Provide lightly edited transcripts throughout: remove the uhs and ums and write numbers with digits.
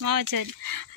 Mountain.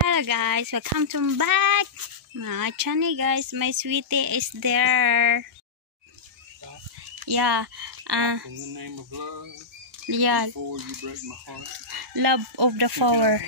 Hello guys, welcome to back my channel guys. My sweetie is there. Yeah. In the name of love. Yeah. Before you break my heart. Love of the flower.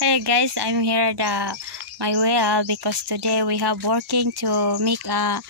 Hey guys, I'm here at my well because today we have working to make to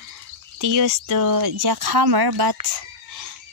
use the jackhammer, but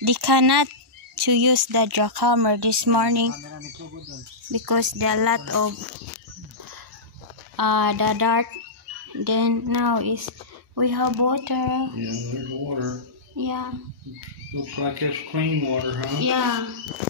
they cannot to use the jackhammer this morning because there are a lot of the dark. Then now is we have water. Yeah, there's water. Yeah. Looks like it's clean water, huh? Yeah,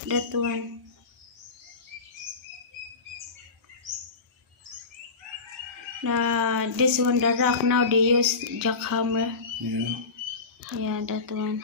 that one. This one, the rock, now they use jackhammer. Yeah. Yeah, that one.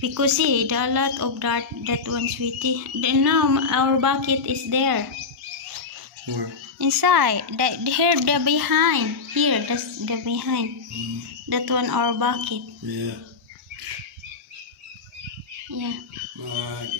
Because see, there are a lot of that one, sweetie. Then now our bucket is there. Where? Inside. Here, the behind. Here, that's the behind. That one, our bucket. Yeah. Yeah. Right.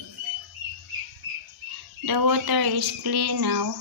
The water is clean now.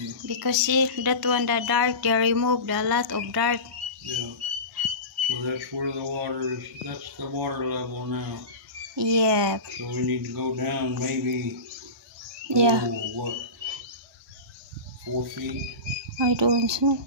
Yeah. Because see, that one, the dark, they removed a lot of dark. Yeah. So that's where the water is. That's the water level now. Yeah. So we need to go down maybe. Yeah. What? 4 feet? I don't know.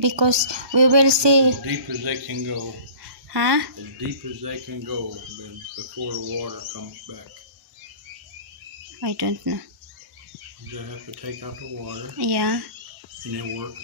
Because we will see. As deep as they can go. Huh? As deep as they can go before the water comes back. I don't know. They have to take out the water. Yeah. And then work.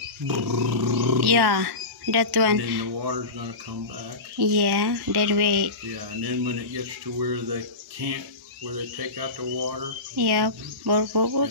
Yeah, that one. And then the water's gonna come back. Yeah, then we. Yeah, and then when it gets to where they can't, where they take out the water. Yeah, and work. Uh-oh,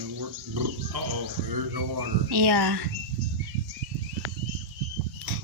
there's the water. Yeah.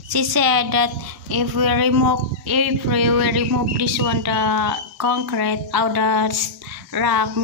She said that if we remove this one, the concrete out the rock,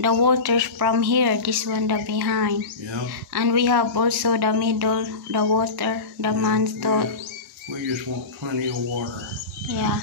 the water from here, this one the behind. Yeah. And we have also the middle, the water, the mantle. We just want plenty of water. Yeah.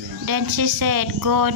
Yeah. Then she said, God,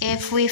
if we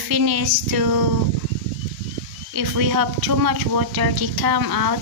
have too much water to come out,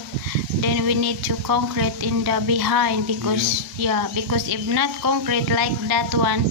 then we need to concrete in the behind because because if not concrete like that one,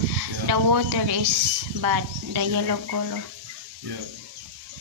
the water is bad, the yellow color. Yeah,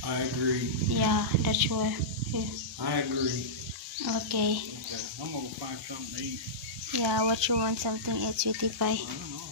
I agree. Yeah, that's why. Yeah. I agree. Okay. I'm gonna find something to eat. Yeah, what you want, something to eat, sweetie pie? I don't know.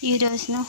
You don't know?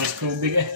Let's go bigger.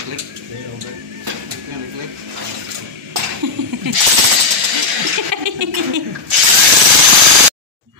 Klik.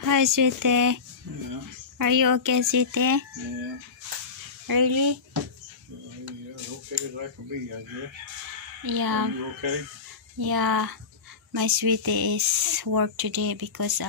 Hi, sweetie. Yeah. Are you okay, sweetie? Yeah. Really? Yeah, okay as I can be, I guess. Yeah. Are you okay? Yeah. My sweetie is work today because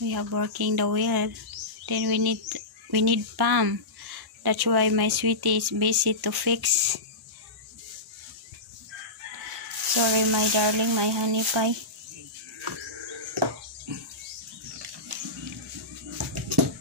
we are working the wheel. Then we need pump. That's why my sweetie is busy to fix. Sorry, my darling, my honey pie.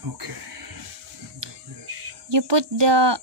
Okay. Yes. You put the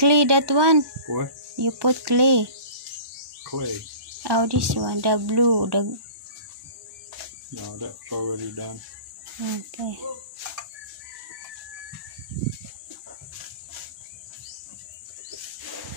clay, that one. What? You put clay. Clay. Oh, this one, the blue. No, that's already done. Okay.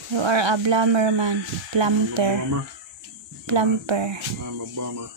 You are a plumber man. Plumper. plumper. I'm a bummer.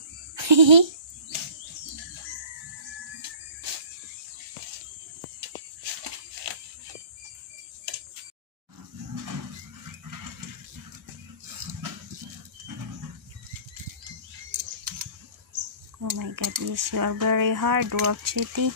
Oh my goodness, you are very hard work, sweetie.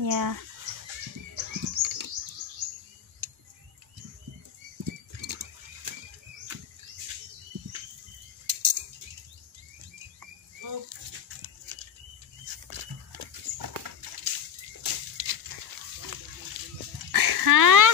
Yeah. Ha?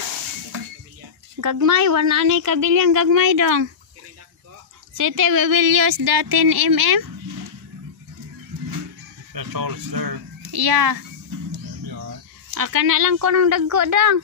Gagmay, wala na kabilyang gagmay dong. Sweetie, we will use the 10 mm. That's all it's there. Yeah. That'll be alright. Aka na lang ko ng dagko dong.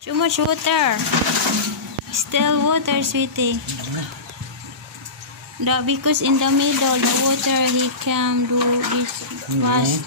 Too much water. Still water, sweetie. No, because in the middle, the water, he can do this fast.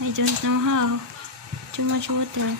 I don't know how. Too much water.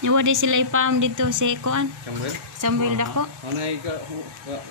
Wala sila ipam dito sa ikuan. Samuel? Samuel dako. Ano ay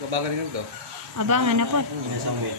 kabagan nyo to? Abangan na po. Samuel.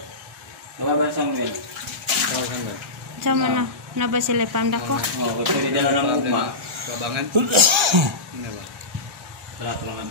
Kabagan Samuel. Kabagan Samuel. Sama na. Na ba sila ipam dako? Oo, pwede dala ng ugma. Kabangan? Ano ba?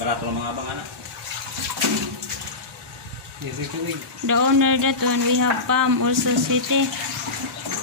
Barato lang mga abangan na. Yes, The owner that one we have palm also sweetie.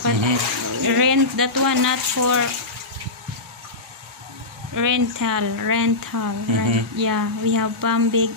But rent that one not for rental. Right? Yeah, we have palm big.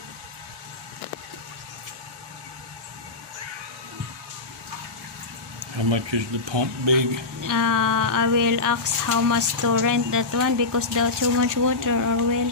How much is the pump big? I will ask how much to rent that one because there's too much water or well.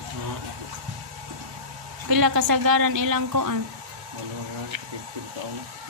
Pila kasagaran ilang koan?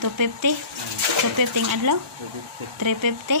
250? 250 ang adlaw? 350?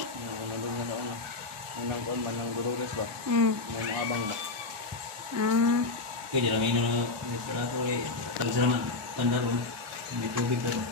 Unang koon man ng Dolores ba? May mga abang ba? Kaya lang ino na barato ay tagsama tanda ron. May tubig pa ron.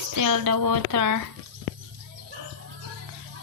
Still the water.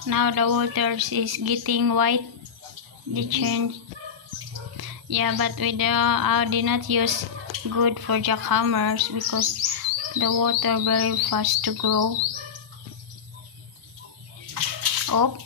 Now the water is getting white. The change. Yeah, but we did not use good for jackhammers because the water very fast to grow. Up.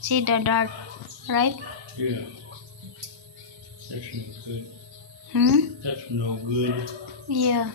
See the dark, right? Yeah. That's no good. That's no good. Yeah.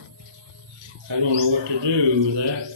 I don't know what to do with that.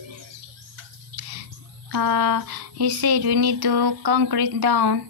He said we need to concrete down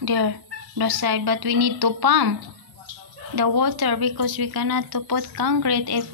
there, the side, but we need to pump the water because we cannot to put concrete if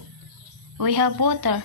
we have water.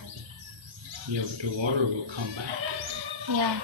Yeah, but the water will come back. Yeah.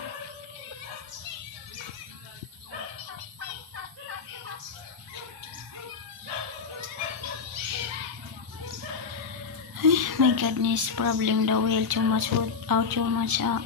My goodness, problem the wheel too much wood out, too much out.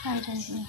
I don't know.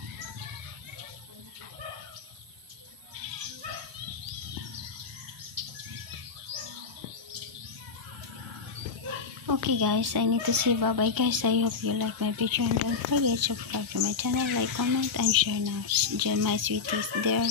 Okay guys, I need to say bye bye guys. I hope you like my video and don't forget to subscribe to my channel, like, comment and share now. Join my sweeties there.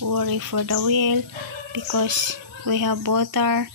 Worry for the wheel because we have water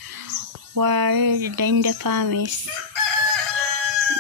where in the farm is.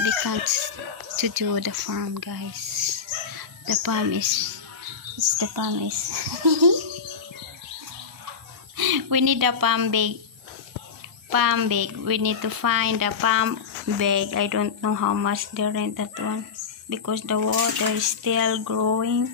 They can't to do the farm guys. The palm is we need a palm bag. We need to find a palm bag. I don't know how much they rent that one because the water is still growing.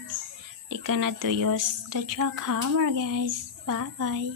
They cannot use the jackhammer guys. Bye.